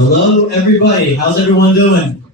Hello, everybody. How's everyone doing?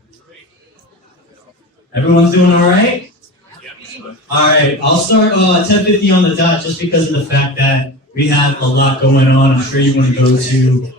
Everyone's doing all right? All right. I'll start 10:50 on the dot just because of the fact that we have a lot going on. I'm sure you want to go to.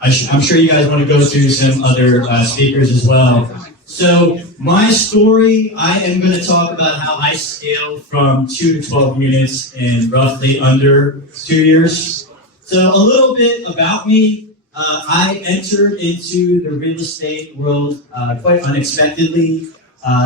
I'm sure you guys want to go to some other speakers as well. So my story, I am going to talk about how I scaled from 2 to 12 units in roughly under 2 years. So a little bit about me. I entered into the real estate world quite unexpectedly.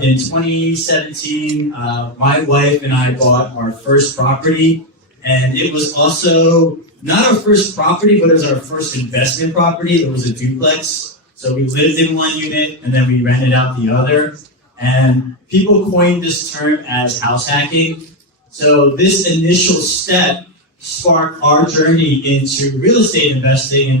In 2017, my wife and I bought our first property, and it was also not our first property, but it was our first investment property. It was a duplex. So we lived in one unit, and then we rented out the other. And people coined this term as house hacking. So this initial step sparked our journey into real estate investing. And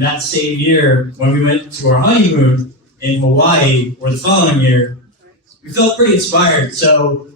that same year, when we went to our honeymoon in Hawaii, or the following year, we felt pretty inspired. So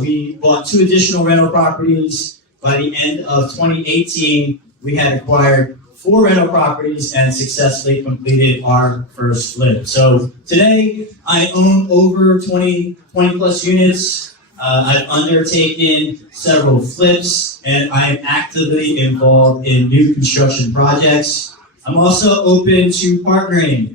we bought 2 additional rental properties. By the end of 2018, we had acquired 4 rental properties and successfully completed our first flip. So today, I own over 20 plus units. I've undertaken several flips, and I am actively involved in new construction projects. I'm also open to partnering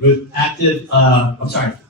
with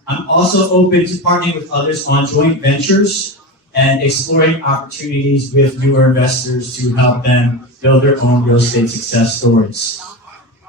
I'm also open to partnering with others on joint ventures and exploring opportunities with newer investors to help them build their own real estate success stories.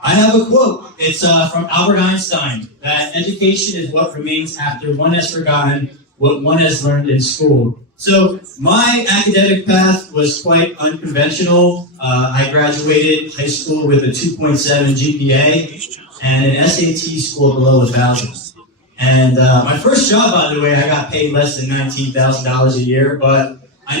I have a quote. It's from Albert Einstein, that education is what remains after one has forgotten what one has learned in school. So my academic path was quite unconventional. I graduated high school with a 2.7 GPA and an SAT score below 1,000. And my first job, by the way, I got paid less than $19,000 a year, but I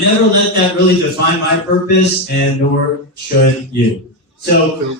never let that really define my purpose, and nor should you. So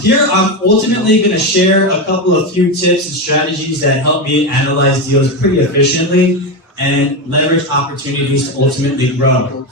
here I'm ultimately going to share a couple of few tips and strategies that help me analyze deals pretty efficiently and leverage opportunities to ultimately grow.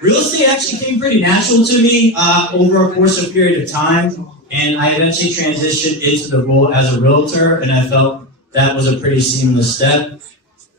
Real estate actually came pretty natural to me over a course of period of time. And I eventually transitioned into the role as a realtor, and I felt that was a pretty seamless step.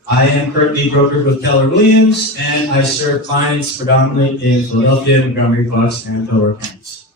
I am currently brokered with Keller Williams, and I serve clients predominantly in Philadelphia, Montgomery, Bucks, and Delaware counties.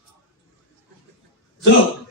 So,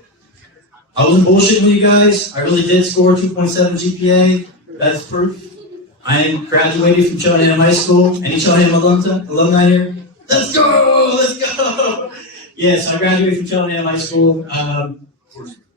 I wasn't bullshitting with you guys. I really did score 2.7 GPA. That's proof. I am graduated from Cheltenham High School. Any Cheltenham alumni here? Let's go! Let's go! Yes, I graduated from Cheltenham High School.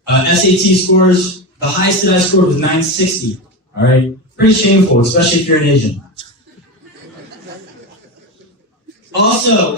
SAT scores, the highest that I scored was 960. All right? Pretty shameful, especially if you're an Asian. Also,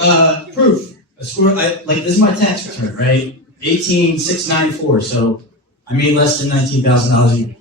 proof. I scored, this is my tax return, right? 18,694, so I made less than $19,000 a year.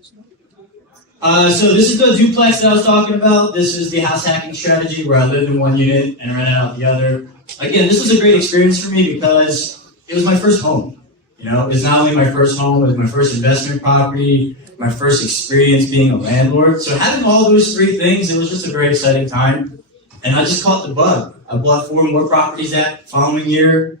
So this is the duplex that I was talking about. This is the house hacking strategy where I lived in one unit and rented out the other. Again, this was a great experience for me because it was my first home. You know, it's not only my first home, it was my first investment property, my first experience being a landlord. So having all those 3 things, it was just a very exciting time. And I just caught the bug. I bought 4 more properties that following year,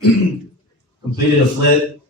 completed a flip.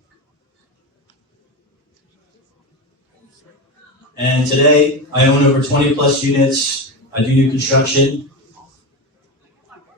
And today, I own over 20 plus units. I do new construction.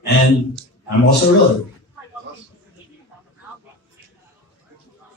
And I'm also a realtor.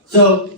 So,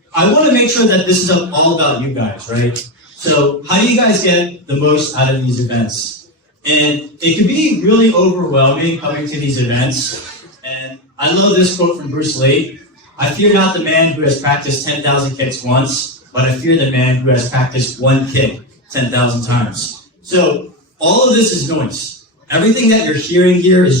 I want to make sure that this is all about you guys, right? So, how do you guys get the most out of these events? And it can be really overwhelming coming to these events. And I love this quote from Bruce Lee. I fear not the man who has practiced 10,000 kicks once, but I fear the man who has practiced one kick 10,000 times. So, all of this is noise. Everything that you're hearing here is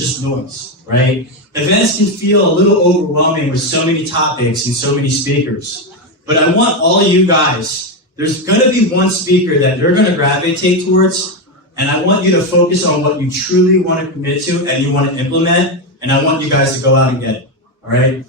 just noise, right? Events can feel a little overwhelming with so many topics and so many speakers. But I want all of you guys, there's going to be one speaker that you're going to gravitate towards, and I want you to focus on what you truly want to commit to and you want to implement, and I want you guys to go out and get it, all right?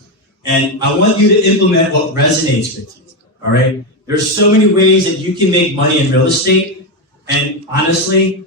And I want you to implement what resonates with you, all right? There's so many ways that you can make money in real estate, and honestly,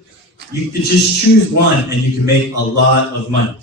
you could just choose one and you can make a lot of money.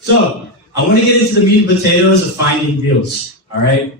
So, I want to get into the meat and potatoes of finding deals, all right?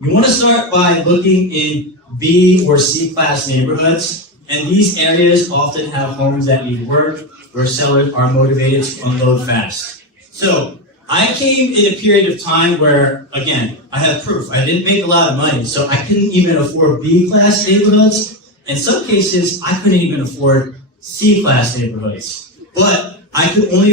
You want to start by looking in B or C class neighborhoods, and these areas often have homes that need work, where sellers are motivated to unload fast. So I came in a period of time where, again, I have proof. I didn't make a lot of money, so I couldn't even afford B class neighborhoods. In some cases, I couldn't even afford C class neighborhoods. But I could only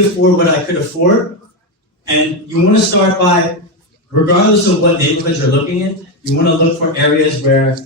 afford what I could afford. And you want to start by, regardless of what neighborhoods you're looking at, you want to look for areas where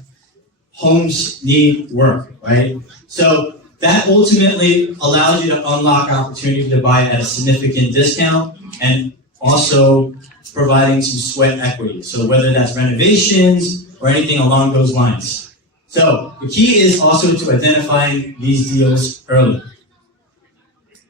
homes need work, right? So that ultimately allows you to unlock opportunity to buy at a significant discount and also providing some sweat equity. So whether that's renovations or anything along those lines. So the key is also to identifying these deals early.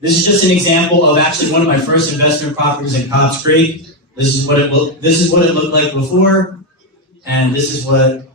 This is just an example of actually one of my first investment properties in Cobbs Creek. This is what it looked like before, and this is what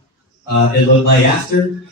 it looked like after.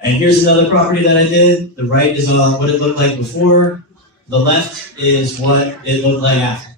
And here's another property that I did. The right is what it looked like before. The left is what it looked like after.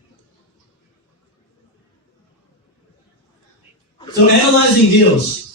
So analyzing deals.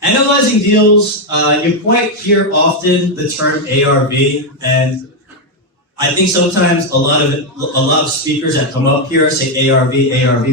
Analyzing deals, you quite hear often the term ARV, and I think sometimes a lot of speakers that come up here say ARV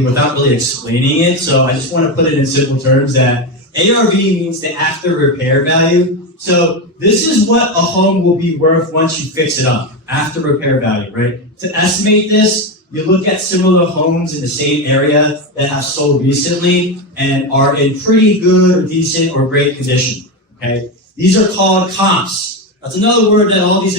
without really explaining it. So I just want to put it in simple terms that ARV means the after repair value. So this is what a home will be worth once you fix it up, after repair value, right? To estimate this, you look at similar homes in the same area that have sold recently and are in pretty good or decent or great condition, okay? These are called comps. That's another word that all these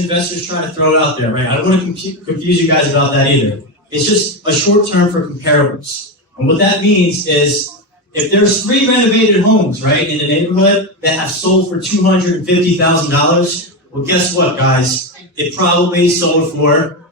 investors try to throw out there, right? I don't want to confuse you guys about that either. It's just a short term for comparables. And what that means is if there's 3 renovated homes, right, in the neighborhood that have sold for $250,000, well, guess what, guys? It probably sold for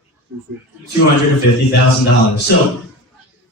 $250,000. So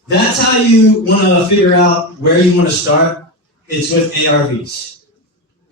that's how you want to figure out where you want to start. It's with ARVs.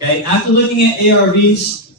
Okay, after looking at ARVs,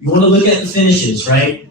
you want to look at the finishes, right?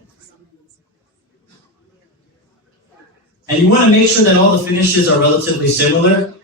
And you want to make sure that all the finishes are relatively similar.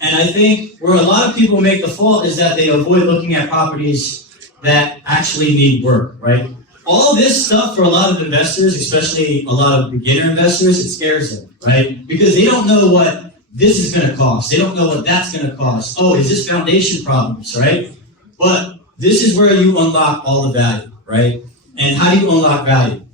And I think where a lot of people make the fault is that they avoid looking at properties that actually need work, right? All this stuff for a lot of investors, especially a lot of beginner investors, it scares them, right? Because they don't know what this is going to cost. They don't know what that's going to cost. Oh, is this foundation problems, right? But this is where you unlock all the value, right? And how do you unlock value?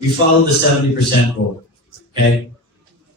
You follow the 70% rule, okay?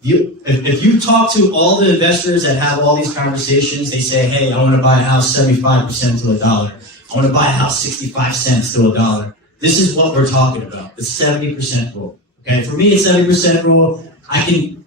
If you talk to all the investors that have all these conversations, they say, hey, I want to buy a house 75% to $1. I want to buy a house 65 cents to $1. This is what we're talking about, the 70% rule. Okay, for me, it's 70% rule. I can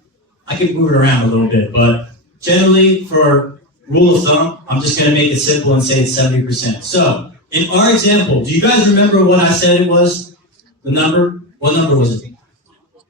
move it around a little bit, but generally, for rule of thumb, I'm just going to make it simple and say it's 70%. So, in our example, do you guys remember what I said it was? The number? What number was it?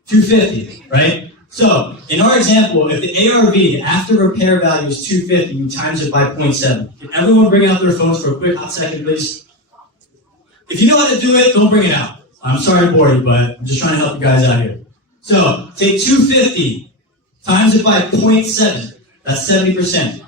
250, right? So, in our example, if the ARV, the after repair value is 250, you times it by 0.7. Can everyone bring out their phones for a quick hot second, please? If you know how to do it, don't bring it out. I'm sorry to bore you, but I'm just trying to help you guys out here. So, take 250, times it by 0.7. That's 70%.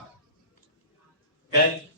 Okay?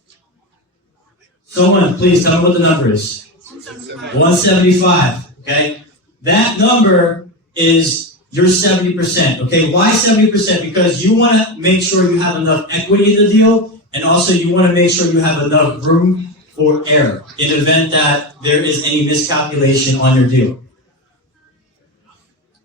Someone, please tell me what the number is. 175. Okay? That number is your 70%. Okay? Why 70%? Because you want to make sure you have enough equity in the deal, and also you want to make sure you have enough room for error in the event that there is any miscalculation on your deal.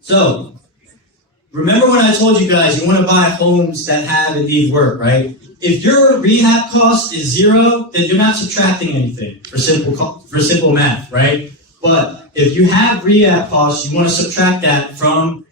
So, remember when I told you guys you want to buy homes that have and need work, right? If your rehab cost is 0, then you're not subtracting anything for simple math, right? But if you have rehab costs, you want to subtract that from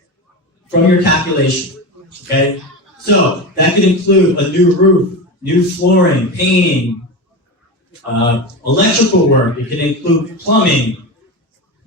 your calculation, okay? So that could include a new roof, new flooring, painting, electrical work. It can include plumbing.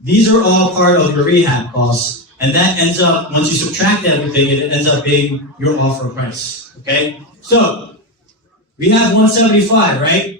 These are all part of your rehab costs, and that ends up, once you subtract everything, it ends up being your offer price, okay? So, we have 175, right?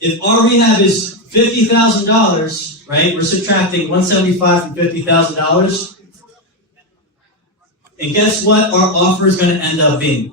If our rehab is $50,000, right, we're subtracting 175 from $50,000. And guess what our offer is going to end up being?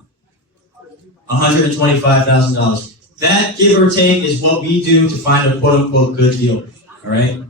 $125,000. That, give or take, is what we do to find a quote-unquote good deal. All right?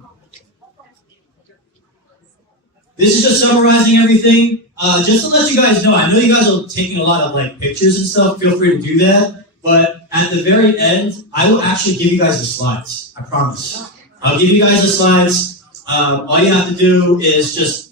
This is just summarizing everything. Just to let you guys know, I know you guys are taking a lot of like pictures and stuff. Feel free to do that. But at the very end, I will actually give you guys the slides. I promise. I'll give you guys the slides. All you have to do is just,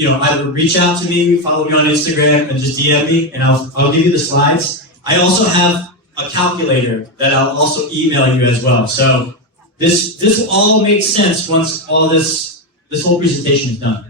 either reach out to me, follow me on Instagram, and just DM me, and I'll give you the slides. I also have a calculator that I'll also email you as well. So this will all make sense once all this whole presentation is done.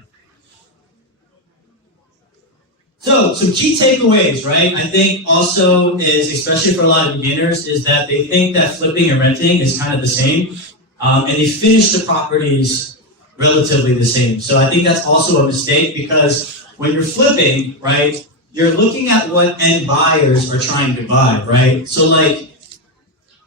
So, some key takeaways, right? I think also is, especially for a lot of beginners, is that they think that flipping and renting is kind of the same, and they finish the properties relatively the same. So I think that's also a mistake, because when you're flipping, right, you're looking at what end buyers are trying to buy, right? So like,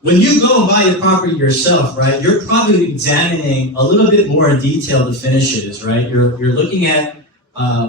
when you go and buy your property yourself, right, you're probably examining a little bit more in detail the finishes, right? You're looking at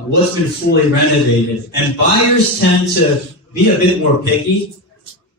what's been fully renovated. And buyers tend to be a bit more picky.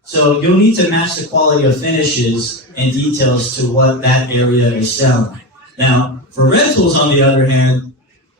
So you'll need to match the quality of finishes and details to what that area is selling. Now, for rentals, on the other hand,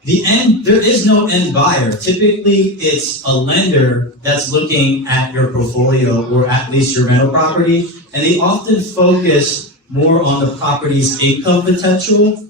there is no end buyer. Typically, it's a lender that's looking at your portfolio, or at least your rental property, and they often focus more on the property's income potential,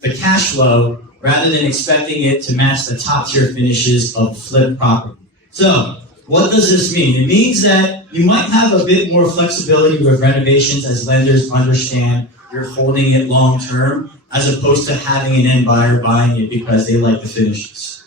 the cash flow, rather than expecting it to match the top-tier finishes of flip property. So, what does this mean? It means that you might have a bit more flexibility with renovations as lenders understand you're holding it long-term, as opposed to having an end buyer buying it because they like the finishes.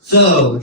So,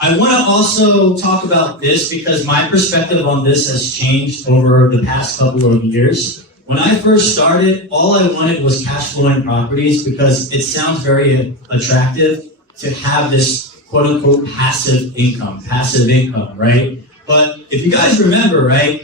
I want to also talk about this because my perspective on this has changed over the past couple of years. When I first started, all I wanted was cash flowing properties because it sounds very attractive to have this quote-unquote passive income, right? But if you guys remember, right,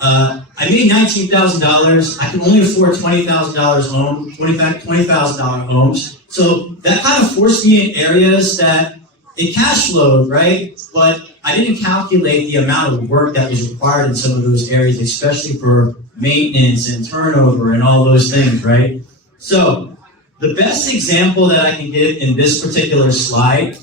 I made $19,000. I can only afford $20,000 home, $20,000 homes. So that kind of forced me in areas that it cash flowed, right? But I didn't calculate the amount of work that was required in some of those areas, especially for maintenance and turnover and all those things, right? So the best example that I can give in this particular slide,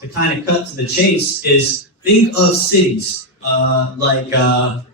to kind of cut to the chase, is think of cities like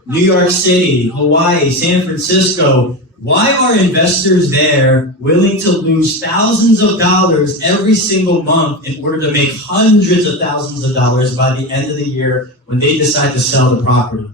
New York City, Hawaii, San Francisco. Why are investors there willing to lose thousands of dollars every single month in order to make hundreds of thousands of dollars by the end of the year when they decide to sell the property?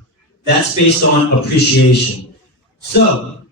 That's based on appreciation. So,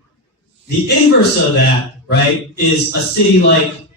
the inverse of that, right, is a city like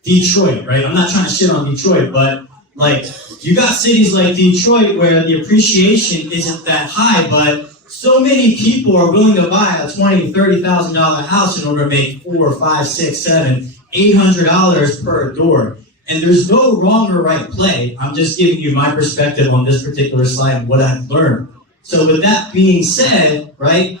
Detroit, right? I'm not trying to shit on Detroit, but like, you got cities like Detroit where the appreciation isn't that high, but so many people are willing to buy a $20,000, $30,000 house in order to make $400, $500, $600, $700, $800 per door. And there's no wrong or right play. I'm just giving you my perspective on this particular slide and what I've learned. So with that being said, right,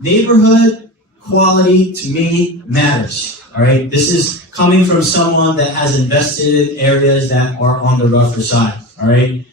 neighborhood quality to me matters. All right, this is coming from someone that has invested in areas that are on the rougher side. All right,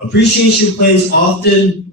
appreciation plays often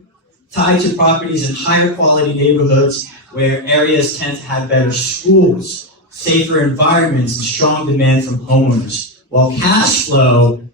tied to properties in higher quality neighborhoods where areas tend to have better schools, safer environments, and strong demand from homeowners. While cash flow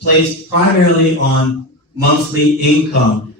plays primarily on monthly income.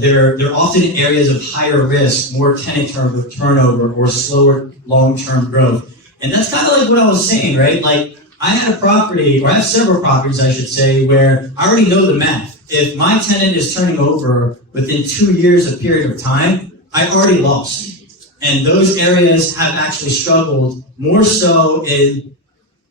They're often in areas of higher risk, more tenant turnover, or slower long-term growth. And that's kind of like what I was saying, right? Like, I had a property, or I have several properties, I should say, where I already know the math. If my tenant is turning over within 2 years of period of time, I already lost. And those areas have actually struggled more so in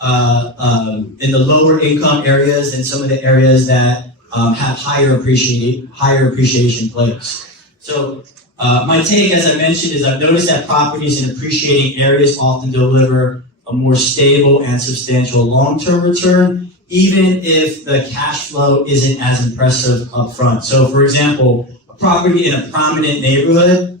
the lower income areas than some of the areas that have higher appreciation plays. So my take, as I mentioned, is I've noticed that properties in appreciating areas often deliver a more stable and substantial long-term return, even if the cash flow isn't as impressive up front. So, for example, a property in a prominent neighborhood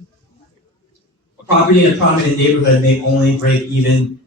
may only break even,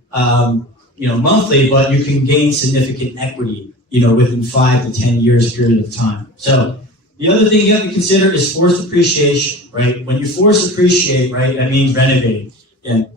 monthly, but you can gain significant equity, within 5 to 10 years period of time. So the other thing you have to consider is forced appreciation, right? When you force appreciate, right, that means renovating. And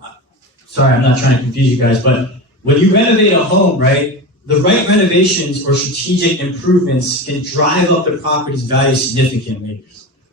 sorry, I'm not trying to confuse you guys, but when you renovate a home, right, the right renovations or strategic improvements can drive up the property's value significantly.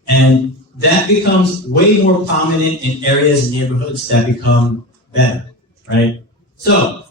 And that becomes way more prominent in areas and neighborhoods that become better, right? So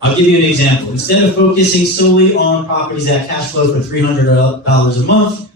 I'll give you an example. Instead of focusing solely on properties that cash flow for $300 a month,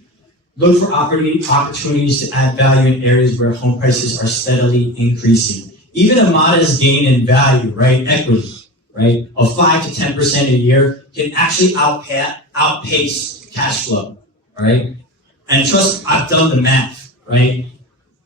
look for opportunities to add value in areas where home prices are steadily increasing. Even a modest gain in value, right, equity, right, of 5 to 10% a year can actually outpace cash flow, right? And trust, I've done the math, right?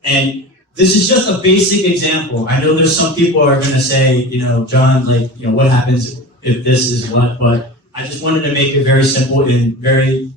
And this is just a basic example. I know there's some people who are going to say, John, what happens if this is what? But I just wanted to make it very simple and very,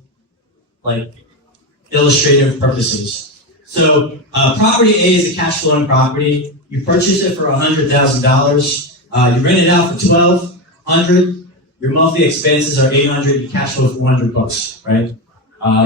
illustrative purposes. So property A is a cash flowing property. You purchase it for $100,000. You rent it out for $1,200. Your monthly expenses are $800. Your cash flow is $400, right?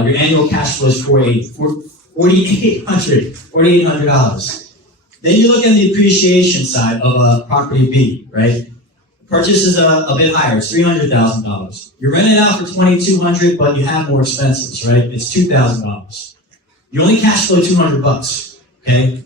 Your annual cash flow is $4,800. Then you look at the appreciation side of property B, right? Purchase is a bit higher. It's $300,000. You rent it out for $2,200, but you have more expenses, right? It's $2,000. You only cash flow $200, okay?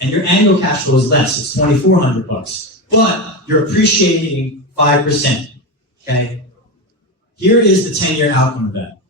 And your annual cash flow is less. It's $2,400, but you're appreciating 5%, okay? Here is the 10-year outcome of that.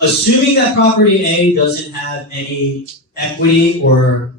Assuming that property A doesn't have any equity or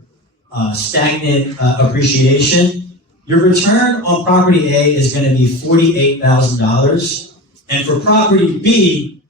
stagnant appreciation, your return on property A is going to be $48,000. And for property B,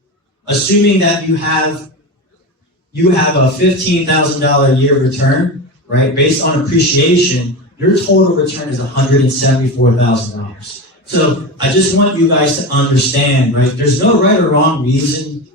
assuming that you have a $15,000 a year return, right, based on appreciation, your total return is $174,000. So I just want you guys to understand, right, there's no right or wrong reason,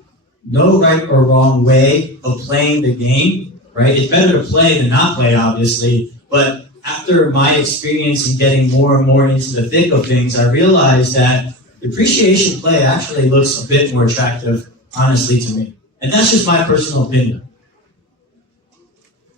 no right or wrong way of playing the game, right? It's better to play than not play, obviously, but after my experience in getting more and more into the thick of things, I realized that the appreciation play actually looks a bit more attractive, honestly, to me. And that's just my personal opinion.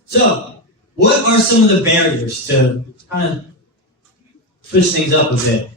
So, what are some of the barriers to kind of push things up a bit?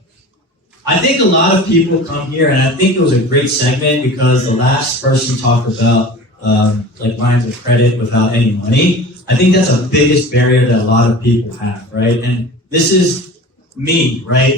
I think a lot of people come here, and I think it was a great segment because the last person talked about lines of credit without any money. I think that's the biggest barrier that a lot of people have, right? And this is me, right?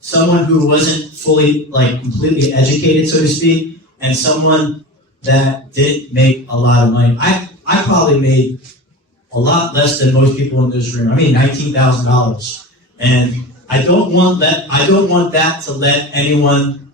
Someone who wasn't fully, completely educated, so to speak, and someone that didn't make a lot of money. I probably made a lot less than most people in this room. I mean, $19,000. And I don't want that to let anyone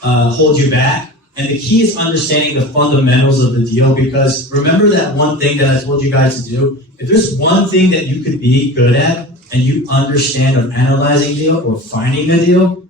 hold you back. And the key is understanding the fundamentals of the deal, because remember that one thing that I told you guys to do? If there's one thing that you could be good at and you understand of analyzing a deal or finding the deal,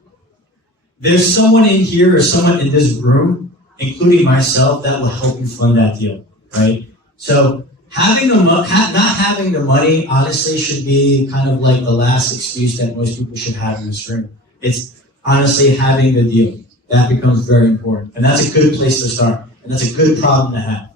there's someone in here or someone in this room, including myself, that will help you fund that deal, right? So not having the money, honestly, should be kind of like the last excuse that most people should have in this room. It's honestly having the deal. That becomes very important. And that's a good place to start. And that's a good problem to have.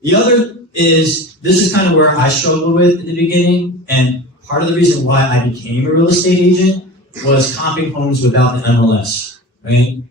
The other is, this is kind of where I struggled with in the beginning, and part of the reason why I became a real estate agent was comping homes without the MLS, right?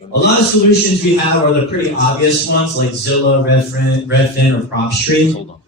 A lot of solutions we have are the pretty obvious ones, like Zillow, Redfin, or PropStream.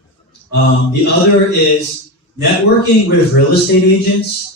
The other is networking with real estate agents,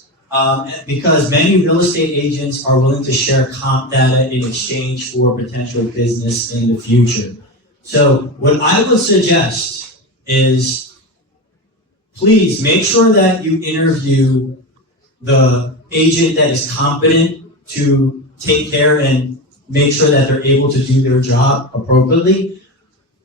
because many real estate agents are willing to share comp data in exchange for potential business in the future. So what I would suggest is, please make sure that you interview the agent that is competent to take care and make sure that they're able to do their job appropriately.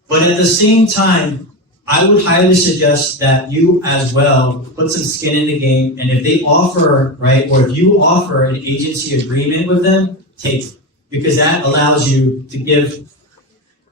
But at the same time, I would highly suggest that you as well put some skin in the game, and if they offer, right, or if you offer an agency agreement with them, take it. Because that allows you to give,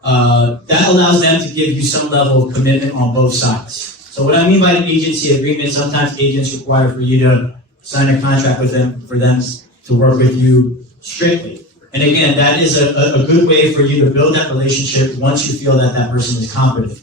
them to give you some level of commitment on both sides. So So what I mean by an agency agreement, sometimes agents require for you to sign a contract with them for them to work with you strictly. And again, that is a good way for you to build that relationship once you feel that that person is competent.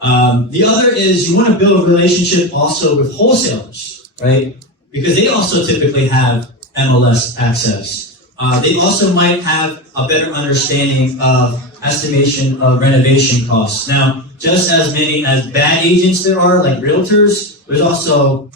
The other is you want to build a relationship also with wholesalers, right? Because they also typically have MLS access. They also might have a better understanding of estimation of renovation costs. Now, just as many as bad agents there are, like realtors, there's also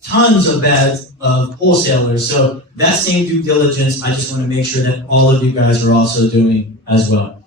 tons of bad wholesalers. So that same due diligence, I just want to make sure that all of you guys are also doing as well.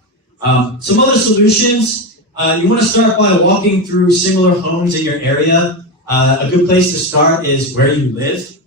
Some other solutions, you want to start by walking through similar homes in your area. A good place to start is where you live.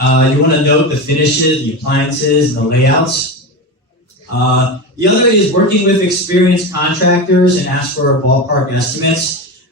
You want to note the finishes, the appliances, and the layouts. The other is working with experienced contractors and ask for ballpark estimates.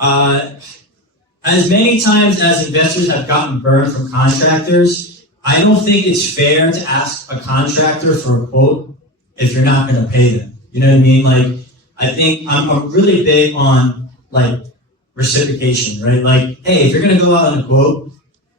As many times as investors have gotten burned from contractors, I don't think it's fair to ask a contractor for a quote if you're not going to pay them. You know what I mean? Like, I think I'm really big on, like, reciprocation, right? Like, hey, if you're going to go out on a quote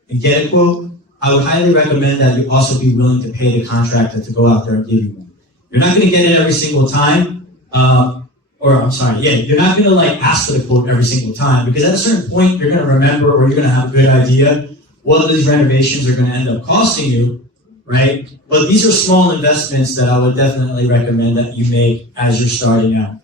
and get a quote, I would highly recommend that you also be willing to pay the contractor to go out there and give you one. You're not going to get it every single time, you're not going to like ask for the quote every single time, because at a certain point you're going to remember, or you're going to have a good idea what these renovations are going to end up costing you, right? But these are small investments that I would definitely recommend that you make as you're starting out.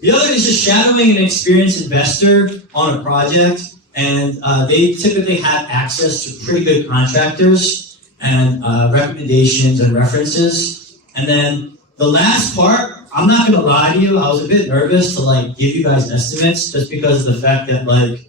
The other is just shadowing an experienced investor on a project, and they typically have access to pretty good contractors and recommendations and references. And then the last part, I'm not gonna lie to you, I was a bit nervous to like give you guys estimates just because of the fact that like,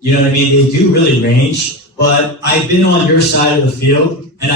you know what I mean, they do really range, but I've been on your side of the field, and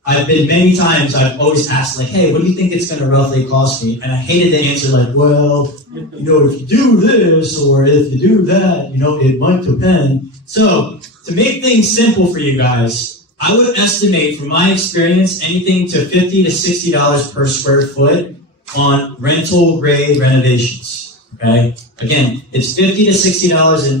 I've been many times, I've always asked like, hey, what do you think it's gonna roughly cost me? And I hated the answer like, well, you know, if you do this or if you do that, you know, it might depend. So to make things simple for you guys, I would estimate, from my experience, anything to $50 to $60 per square foot on rental grade renovations. Okay, again, it's $50 to $60 in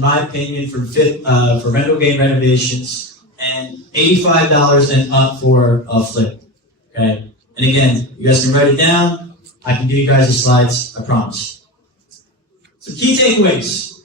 my opinion for rental grade renovations, and $85 and up for a flip. Okay, and again, you guys can write it down. I can give you guys the slides, I promise. Some key takeaways.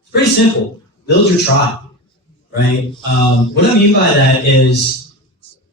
It's pretty simple. Build your tribe. Right? What I mean by that is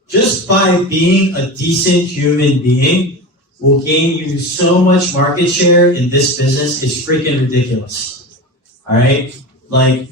just by being a decent human being will gain you so much market share in this business, it's freaking ridiculous. All right? Like,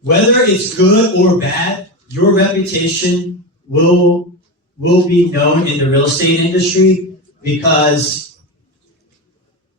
whether it's good or bad, your reputation will be known in the real estate industry, because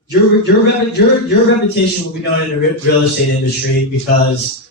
your reputation will be known in the real estate industry because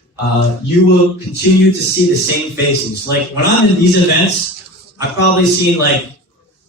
you will continue to see the same faces. Like, when I'm in these events, I've probably seen like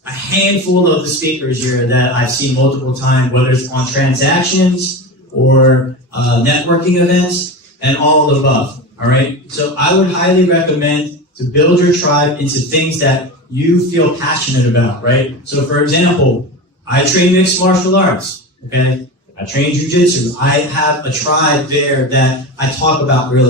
a handful of the speakers here that I've seen multiple times, whether it's on transactions or networking events and all of the above. All right. So I would highly recommend to build your tribe into things that you feel passionate about. Right. So, for example, I train mixed martial arts. Okay. I train jiu-jitsu. I have a tribe there that I talk about real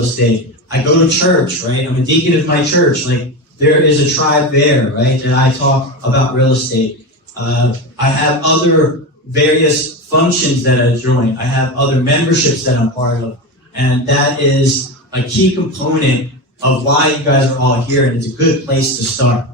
estate. I go to church, right? I'm a deacon of my church. Like, there is a tribe there, right, that I talk about real estate. I have other various functions that I join. I have other memberships that I'm part of. And that is a key component of why you guys are all here, and it's a good place to start.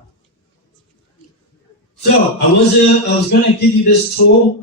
So I was going to give you this tool.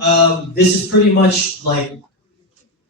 This is pretty much like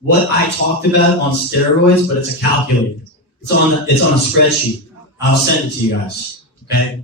what I talked about on steroids, but it's a calculator. It's on a spreadsheet. I'll send it to you guys. Okay.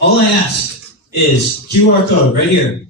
All I ask is QR code right here.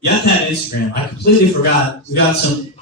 You have to have Instagram. I completely forgot. We got some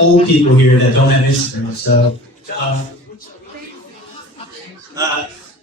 old people here that don't have Instagram. So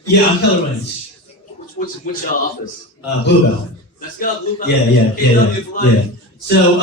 yeah, I'm colorblind. What's your office? Bluebell. Let's go, Bluebell. Yeah. So,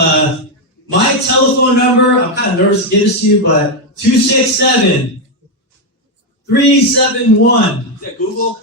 my telephone number, I'm kind of nervous to give this to you, but 267-371. Is that Google?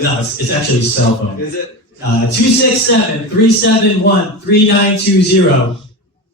No, it's actually a cell phone. Is it? 267-371-3920.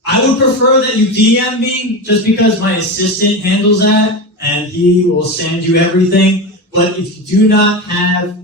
I would prefer that you DM me just because my assistant handles that and he will send you everything. But if you do not have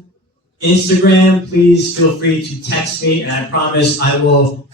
Instagram, please feel free to text me and I promise I will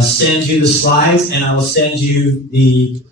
send you the slides and I will send you the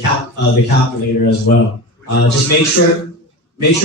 calculator as well. Just make sure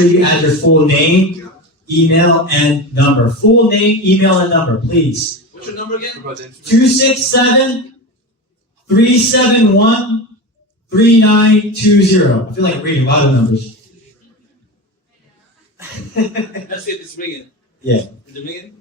you add your full name, email, and number. Full name, email, and number, please. What's your number again? 267-371-3920. I feel like reading a lot of numbers. Let's see if it's ringing. Yeah. Is it ringing?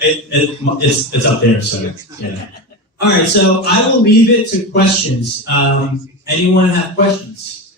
It's up there, so yeah. All right, so I will leave it to questions. Anyone have questions?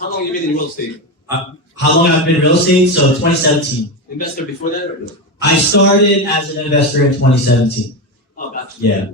How long have you been in real estate? How long I've been in real estate? So 2017. Investor before that? Or? I started as an investor in 2017. Oh, gotcha. Yeah.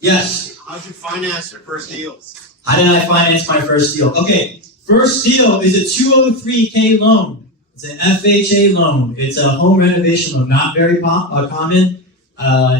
Yes. How'd you finance your first deals? How did I finance my first deal? Okay, first deal is a 203K loan. It's an FHA loan. It's a home renovation loan, not very common.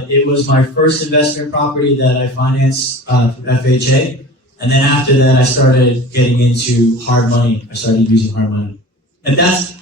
It was my first investment property that I financed through FHA. And then after that, I started getting into hard money. I started using hard money. And that's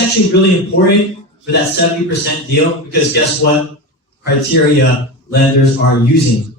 actually really important for that 70% deal because guess what criteria lenders are using?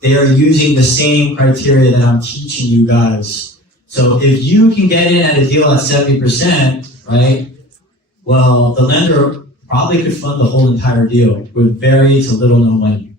They are using the same criteria that I'm teaching you guys. So if you can get in at a deal at 70%, right? Well, the lender probably could fund the whole entire deal with very to little no money.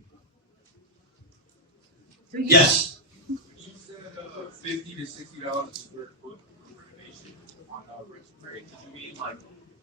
Yes? You said $50 to $60 a square foot renovation on rental rate. Do you mean like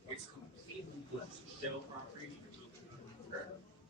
it's completely shell property?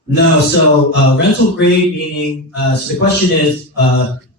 No, so rental grade meaning, so the question is,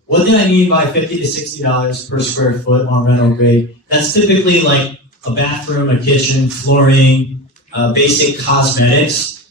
what did I mean by $50 to $60 per square foot on rental grade? That's typically like a bathroom, a kitchen, flooring, basic cosmetics.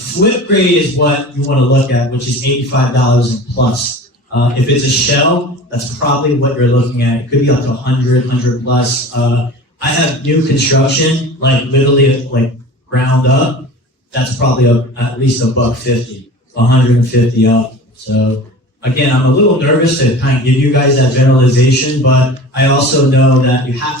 Flip grade is what you want to look at, which is $85 and plus. If it's a shell, that's probably what you're looking at. It could be up to 100 plus. I have new construction, like literally like ground up. That's probably at least $150, 150 up. So again, I'm a little nervous to kind of give you guys that generalization, but I also know that you have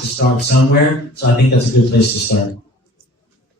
to start somewhere. So I think that's a good place to start.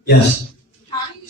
Yes? How do you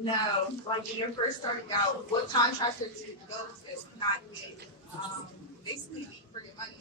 know, like when you're first starting out, what contractor to go to not get basically for your money?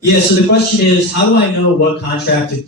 Yeah, so the question is, how do I know what contract to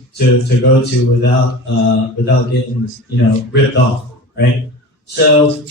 go to without getting, ripped off, right? So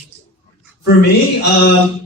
for me, a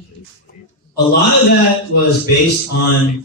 lot of that was based on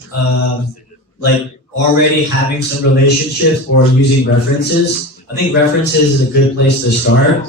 like already having some relationships or using references. I think references is a good place to start.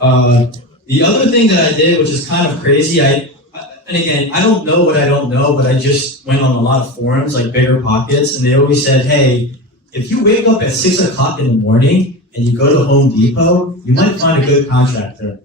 The other thing that I did, which is kind of crazy, and again, I don't know what I don't know, but I just went on a lot of forums like Bigger Pockets, and they always said, hey, if you wake up at 6 o'clock in the morning and you go to Home Depot, you might find a good contractor.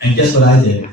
And guess what I did?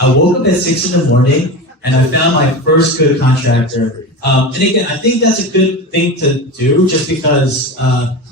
I woke up at 6 in the morning and I found my first good contractor. And again, I think that's a good thing to do just because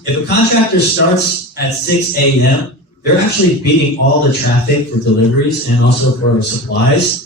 if a contractor starts at 6 a.m., they're actually beating all the traffic for deliveries and also for supplies.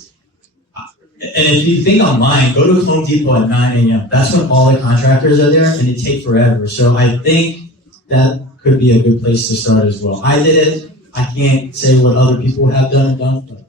And if you think online, go to Home Depot at 9 a.m. That's when all the contractors are there and they take forever. So I think that could be a good place to start as well. I did it. I can't say what other people have done. But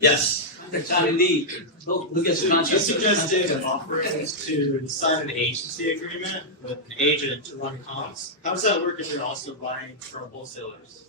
yes? John, indeed. Look at the contract. You suggested offering to sign an agency agreement with an agent to run comps. How does that work if you're also buying from wholesalers?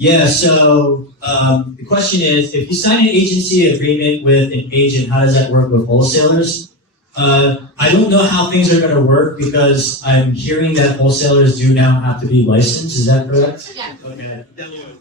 Yeah, so the question is, if you sign an agency agreement with an agent, how does that work with wholesalers? I don't know how things are going to work because I'm hearing that wholesalers do now have to be licensed. Is that correct? Yeah. Okay.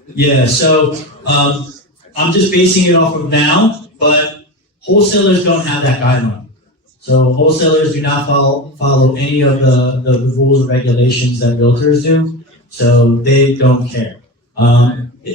Yeah, so I'm just basing it off of now, but wholesalers don't have that guideline. So wholesalers do not follow any of the rules and regulations that realtors do, so they don't care.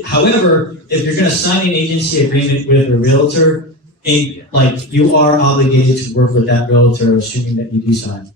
However, if you're going to sign an agency agreement with a realtor, you are obligated to work with that realtor, assuming that you do sign.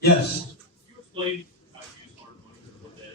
Yes. You explain how to use hard money for what that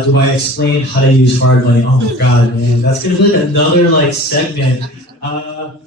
is? Do I explain how to use hard money? Oh my god, man, that's gonna be like another like segment. All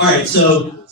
right, so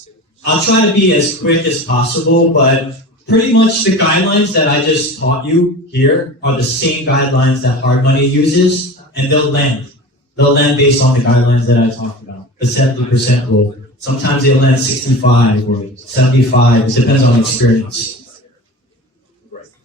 I'll try to be as quick as possible, but pretty much the guidelines that I just taught you here are the same guidelines that hard money uses, and they'll land. They'll land based on the guidelines that I talked about, the 70% rule. Sometimes they'll land 65 or 75. It depends on experience.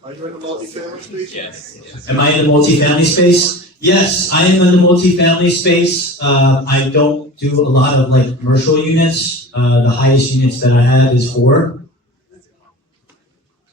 Are you in the multifamily space? Yes. Am I in the multifamily space? Yes, I am in the multifamily space. I don't do a lot of like commercial units. The highest units that I have is 4.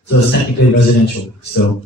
So it's technically residential. So,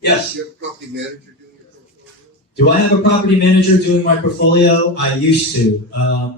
yes. Do you have a property manager doing your portfolio? Do I have a property manager doing my portfolio? I used to.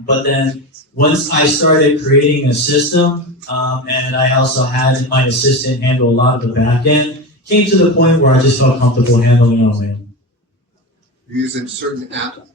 But then once I started creating a system, and I also had my assistant handle a lot of the back end, came to the point where I just felt comfortable handling it on my own. You're using certain app?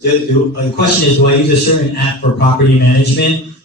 The question is, do I use a certain app for property management?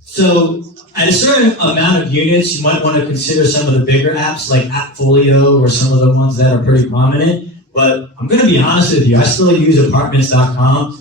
So at a certain amount of units, you might want to consider some of the bigger apps like Appfolio or some of the ones that are pretty prominent. But I'm going to be honest with you, I still use apartments.com.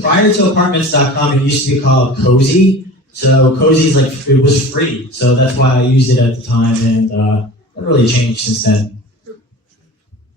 Prior to apartments.com, it used to be called Cozy. So Cozy's like, it was free. So that's why I used it at the time, and it really changed since then.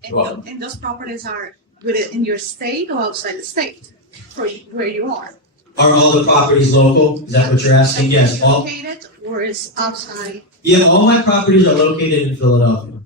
And those properties are within your state or outside the state, where you are? Are all the properties local? Is that what you're asking? Yes. All, Located or is outside? yeah, all my properties are located in Philadelphia.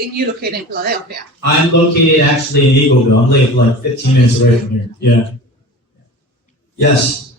And you located in Philadelphia? I'm located actually in Eagleville. I'm like 15 minutes away from here. Yeah. Yes.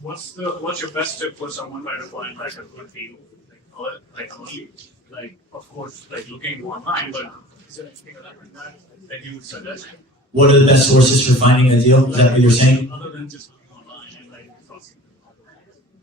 What's your best tip for someone trying to find like a good deal? Like of course, like looking online, but is there anything that you would suggest? What are the best sources for finding a deal? Is that what you're saying? Other than just online and like talking.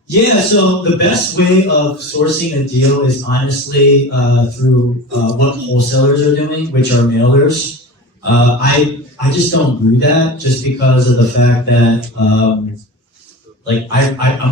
Yeah, so the best way of sourcing a deal is honestly through what wholesalers are doing, which are mailers. I just don't do that just because of the fact that I'm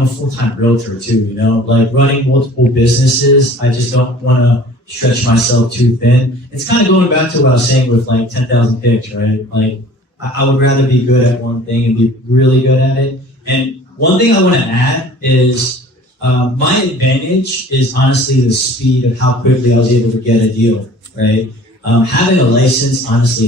a full-time realtor too, you know? Like running multiple businesses, I just don't want to stretch myself too thin. It's kind of going back to what I was saying with like 10,000 picks, right? Like I would rather be good at one thing and be really good at it. And one thing I want to add is my advantage is honestly the speed of how quickly I was able to get a deal, right? Having a license honestly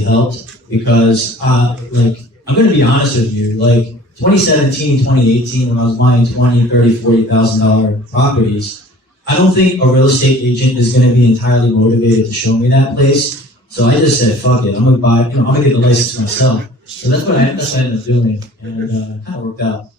helped because like I'm going to be honest with you, like 2017, 2018, when I was buying $20,000, $30,000, $40,000 properties, I don't think a real estate agent is going to be entirely motivated to show me that place. So I just said, fuck it, I'm going to buy, I'm going to get the license myself. So that's what I ended up doing, and kind of worked out.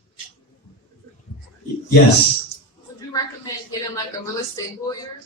Yes. Would you recommend getting like a real estate lawyer?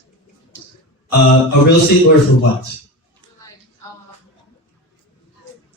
A real estate lawyer for what?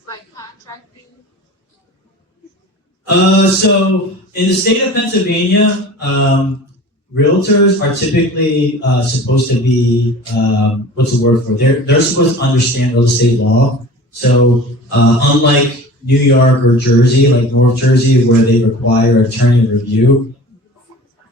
Like contracting? So in the state of Pennsylvania, realtors are typically supposed to be, what's the word for it? They're supposed to understand real estate law. So unlike New York or Jersey, like North Jersey, where they require attorney review,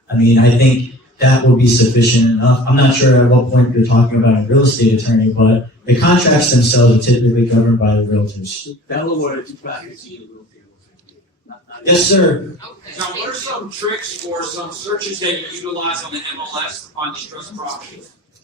I mean, I think that will be sufficient enough. I'm not sure at what point you're talking about a real estate attorney, but the contracts themselves are typically governed by the realtors. Delaware, it's practice. Yes, sir. Okay. Now, what are some tricks or some searches that you utilize on the MLS to find distressed property?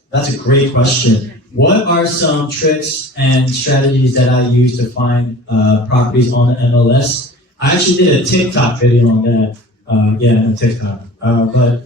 That's a great question. What are some tricks and strategies that I use to find properties on the MLS? I actually did a TikTok video on that. On TikTok. But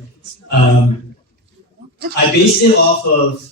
I based it off of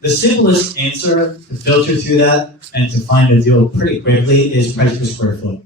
the simplest answer to filter through that and to find a deal pretty quickly is price per square foot,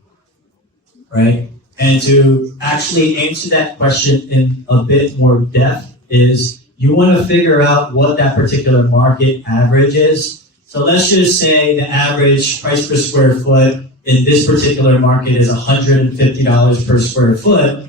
right? And to actually answer that question in a bit more depth is you want to figure out what that particular market average is. So let's just say the average price per square foot in this particular market is $150 per square foot.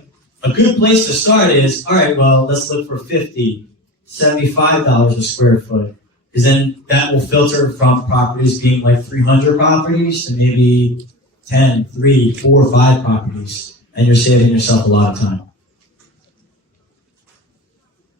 A good place to start is, all right, well, let's look for $50, $75 a square foot. Because then that will filter from properties being like 300 properties to maybe 10, 3, 4, 5 properties. And you're saving yourself a lot of time.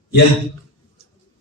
Yeah.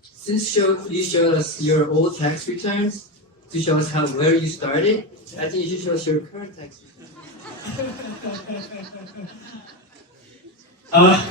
Since you showed us your old tax returns to show us where you started, I think you should show us your current tax returns.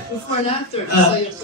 Before and after.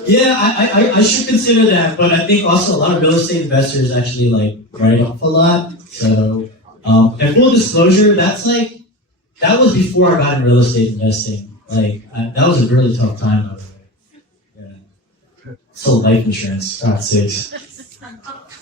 Yeah, I should consider that, but I think also a lot of real estate investors actually like write off a lot. So, and full disclosure, that was before I got in real estate investing. That was a really tough time, by the way. Yeah. Sold life insurance, God's sakes.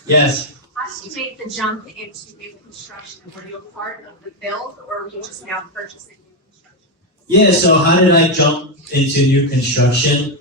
Yes. How did you make the jump into new construction? Were you a part of the build, or were you just now purchasing new construction? Yeah, so how did I jump into new construction?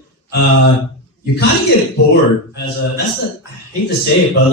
You kind of get bored I hate to say it, but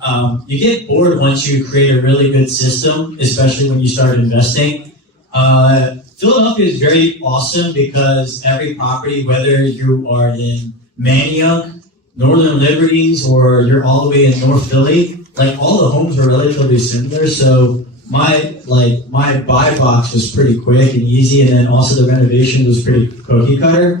you get bored once you create a really good system, especially when you start investing. Philadelphia is very awesome because every property, whether you are in Manayunk, Northern Liberties, or you're all the way in North Philly, all the homes are relatively similar. So my buy box was pretty quick and easy, and then also the renovation was pretty cookie cutter.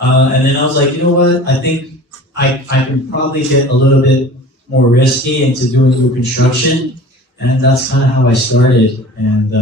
And then I was like, you know what? I think I can probably get a little bit more risky into doing new construction, and that's kind of how I started. And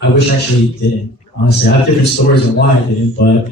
I wish I actually didn't. Honestly, I have different stories on why I didn't, but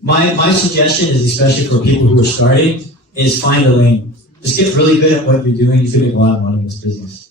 my suggestion is, especially for people who are starting, is find a lane. Just get really good at what you're doing. You can make a lot of money in this business.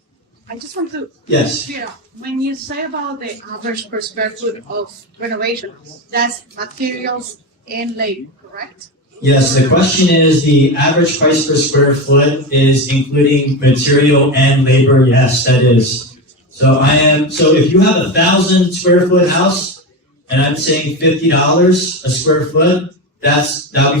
I just want to. Yes. Yeah. When you say about the average per square foot of renovation, that's materials and labor, correct? Yes, the question is the average price per square foot is including material and labor. Yes, that is. So if you have 1,000 square foot house and I'm saying $50 a square foot, that'll be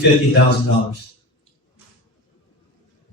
$50,000.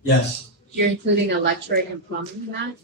Yes. You're including electric and plumbing in that?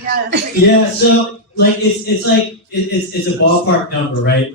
Yeah. Yeah, so it's a ballpark number, right?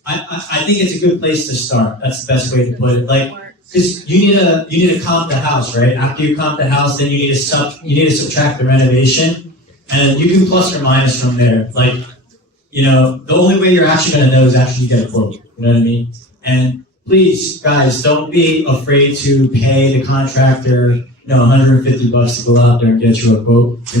I think it's a good place to start. That's the best way to put it. Because you need to comp the house, right? After you comp the house, then you need to subtract the renovation, and you can plus or minus from there. The only way you're actually going to know is after you get a quote. You know what I mean? And please, guys, don't be afraid to pay the contractor, $150 to go out there and get you a quote. You're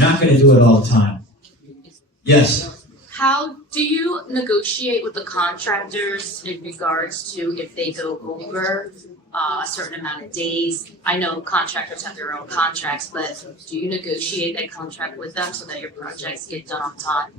not going to do it all the time. Yes. How do you negotiate with the contractors in regards to if they go over a certain amount of days? I know contractors have their own contracts, but do you negotiate that contract with them so that your projects get done on time?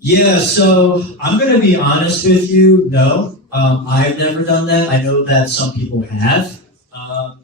Yeah, so I'm going to be honest with you. No, I've never done that. I know that some people have.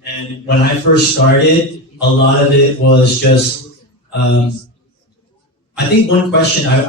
And when I first started, a lot of it was just, I think one question I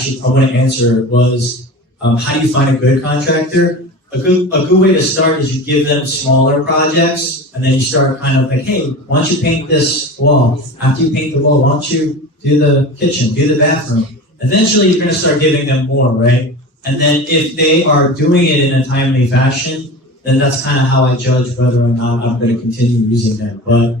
want to answer was, how do you find a good contractor? A good way to start is you give them smaller projects, and then you start kind of hey, why don't you paint this wall? After you paint the wall, why don't you do the kitchen, do the bathroom? Eventually, you're going to start giving them more, right? And then if they are doing it in a timely fashion, then that's kind of how I judge whether or not I'm going to continue using them. But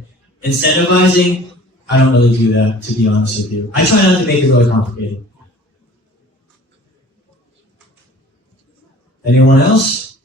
incentivizing, I don't really do that, to be honest with you. I try not to make it really complicated. Anyone else?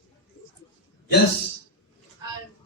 Yes?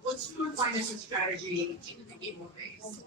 What's your financing strategy in the Expo phase?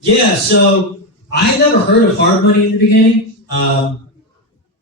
Yeah, so I never heard of hard money in the beginning.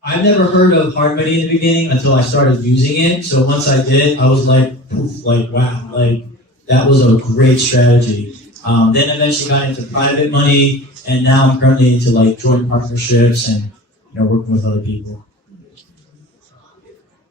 I've never heard of hard money in the beginning until I started using it. So once I did, I was poof, wow, that was a great strategy. Then eventually got into private money, and now I'm currently into joint partnerships and working with other people.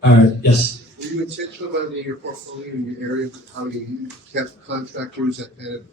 All right, yes. Were you intentional about your portfolio in your area, how you kept contractors that kind of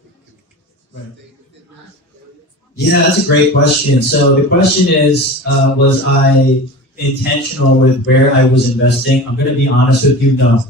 stay within that? Yeah, that's a great question. So the question is, was I intentional with where I was investing? I'm going to be honest with you, no,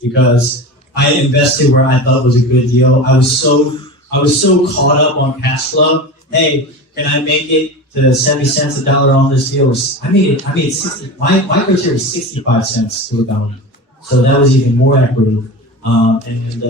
because I invested where I thought was a good deal. I was so caught up on cash flow. Hey, can I make it to 70 cents a dollar on this deal? I made 60. My criteria is 65 cents to a dollar. So that was even more equity. And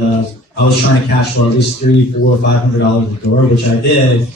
I was trying to cash flow at least $300, $400, $500 a door, which I did.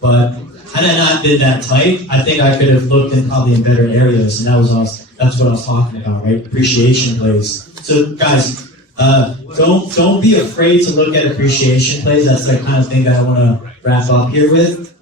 But had I not been that tight, I think I could have looked in probably in better areas, and that That's what I was talking about, right? Appreciation plays. So guys, don't be afraid to look at appreciation plays. That's the kind of thing that I want to wrap up here with.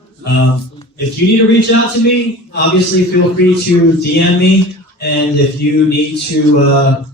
If you need to reach out to me, obviously feel free to DM me. And if you need to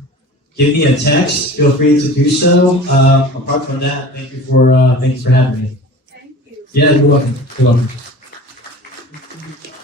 give me a text, feel free to do so. Apart from that, thank you for having me. Thank you. Yeah, you're welcome. You're welcome.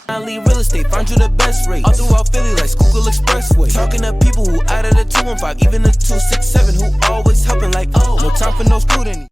I leave real estate, find you the best rate. All throughout Philly like Schuylkill Expressway. Talking to people who out of the 215, even the 267, who always helping like, oh, no time for no student.